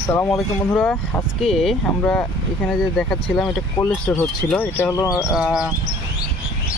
আসসালামু আলাইকুম বন্ধুরা, আজকে আমরা এখানে যে দেখাচ্ছিলাম এটা কোল্ড স্টোর হচ্ছিল। এটা হলো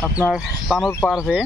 আপনার তানোর পার হয়ে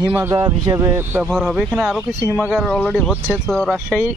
হিমাগার হিসেবে ব্যবহার হবে। এখানে আরও কিছু হিমাগার অলরেডি হচ্ছে। তো রাজশাহী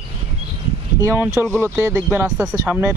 এই অঞ্চলগুলোতে দেখবেন আস্তে আস্তে সামনের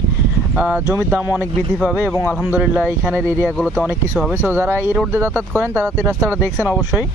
জমির দাম অনেক বৃদ্ধি পাবে এবং আলহামদুলিল্লাহ এখানের এরিয়াগুলোতে অনেক কিছু হবে। সো যারা এই রোড দিয়ে যাতায়াত করেন তারা এই রাস্তাটা দেখছেন অবশ্যই।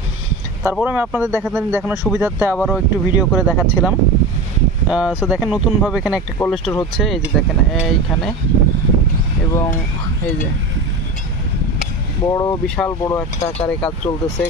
তারপরে আমি আপনাদের দেখানোর সুবিধার্থে আবারও একটু ভিডিও করে দেখাচ্ছিলাম। সো দেখেন নতুনভাবে এখানে একটা কোল্ড স্টোর হচ্ছে, এই যে দেখেন এইখানে, এবং এই যে বিশাল বড় একটা আকারে কাজ চলতেছে।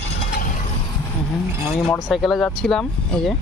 আমি মোটরসাইকেলে যাচ্ছিলাম, এই যে,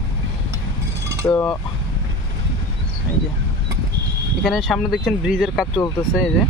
তো এই যে এখানে সামনে দেখছেন ব্রিজের কাজ চলতেছে। এই যে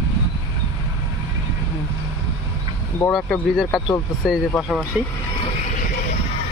বড় একটা ব্রিজের কাজ চলতেছে, এই যে পাশাপাশি,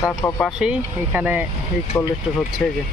তারপর পাশেই এখানে এই কোল্ড স্টোর হচ্ছে। এই যে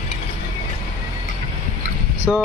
সো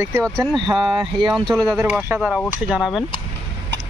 দেখতে পাচ্ছেন, এই অঞ্চলে যাদের বাসা তারা অবশ্যই জানাবেন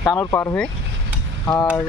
তানোর পার হয়ে। আর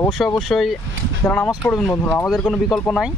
অবশ্যই যারা নামাজ পড়বেন বন্ধুরা, আমাদের কোনো বিকল্প নাই।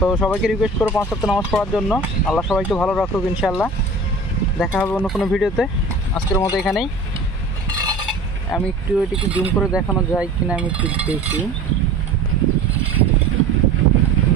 তো সবাইকে রিকোয়েস্ট করো 5 ওয়াক্ত নামাজ পড়ার জন্য। আল্লাহ সবাইকে ভালো রাখুক ইনশাআল্লাহ। দেখা হবে অন্য কোনো ভিডিওতে। আজকের মতো এখানেই। আমি একটু এটিকে জুম করে দেখানো যায় কিনা আমি একটু দেখি।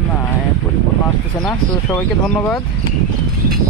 না, পরিপূর্ণ আসতেছে না। তো সবাইকে ধন্যবাদ,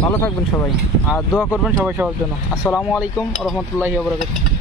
ভালো থাকবেন সবাই, আর দোয়া করবেন সবাই সবার জন্য। আসসালামু আলাইকুম ওয়া রাহমাতুল্লাহি ওয়া বারাকাতুহু।